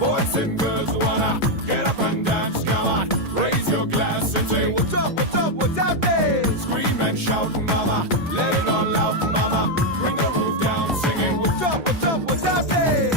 Boys and girls wanna get up and dance, come on. Raise your glass and say, what's up, what's up, what's happening? Scream and shout, mama. Let it all out, mama. Bring the roof down, singing, what's up, what's up, what's happening?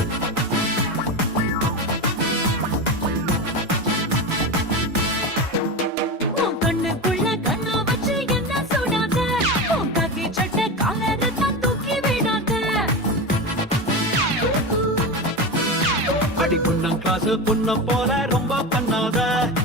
அடி புண்ணம் class புண்ண போல ரொம்ப பண்ணாத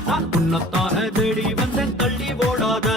நான் புண்ணத்தாக தேடி வந்தேன் தள்ளி ஓடாத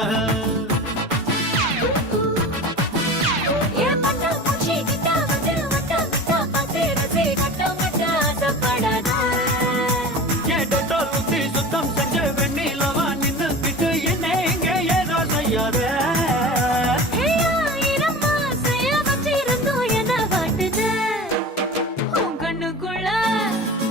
சுத்தம் செஞ்ச வெண்ணிலவா நின்னுக்கிட்டு என்ன எங்க ஏதோ செய்யாத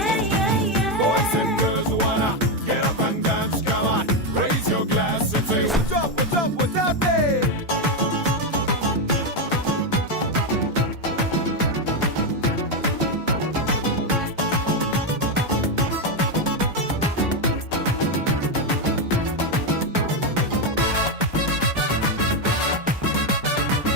Boys and girls wanna get up and dance, come on. Raise your glass and say, what's up, what's up, what's happening?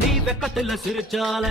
நீ வெக்கத்துல சிரிச்சால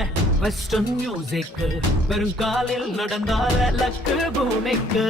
வெஸ்டர்ன் மியூசிக் பெருங்காலில் நடந்தால லக்கு பூமிக்கு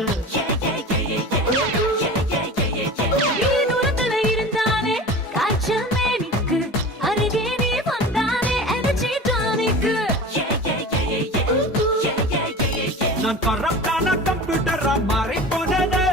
நான் கரப்டான கம்ப்யூட்டரா மாறி போனது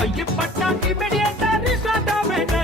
கைப்பட்டா இமிடியேட்டா ரிசார்ட் ஆவேனே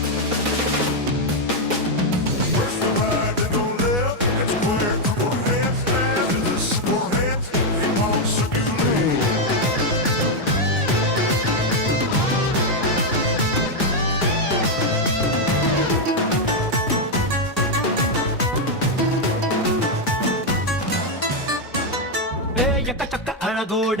எக்கச்சக்க அழகோட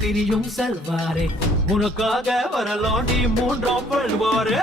திரியும் செல்வாரே உனக்காக வரலாம் நீ மூன்றாம் பல்வாரு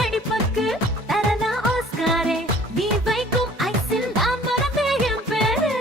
நடிப்புக்கு தரலா ஆஸ்காரே நீ வைக்கும் ஐசில் தான் மறந்தே என் பேரு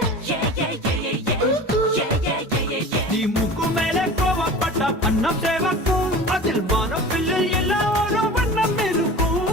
நீ மூக்கு மேலே கோவப்பட்ட பண்ணம் சேவக்கும் அதில் வானம் பில்லில் எல்லாரும் வண்ணம் இருக்கும்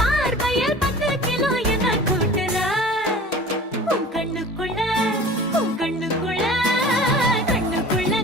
பார்வையில் 10 கிலோ என கூட்டுற உன் கண்ணுக்குள்ள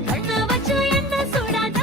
கண்ணு வச்சு என்ன சுடாத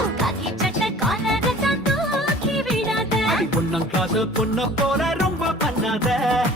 உன் காக்கி சட்டை காலரை தான் தூக்கி விடாத பொண்ணம் காசு பொண்ண போல ரொம்ப பண்ணாத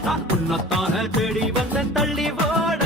நான் பொண்ணத்தாக தேடி வந்த தள்ளி ஓட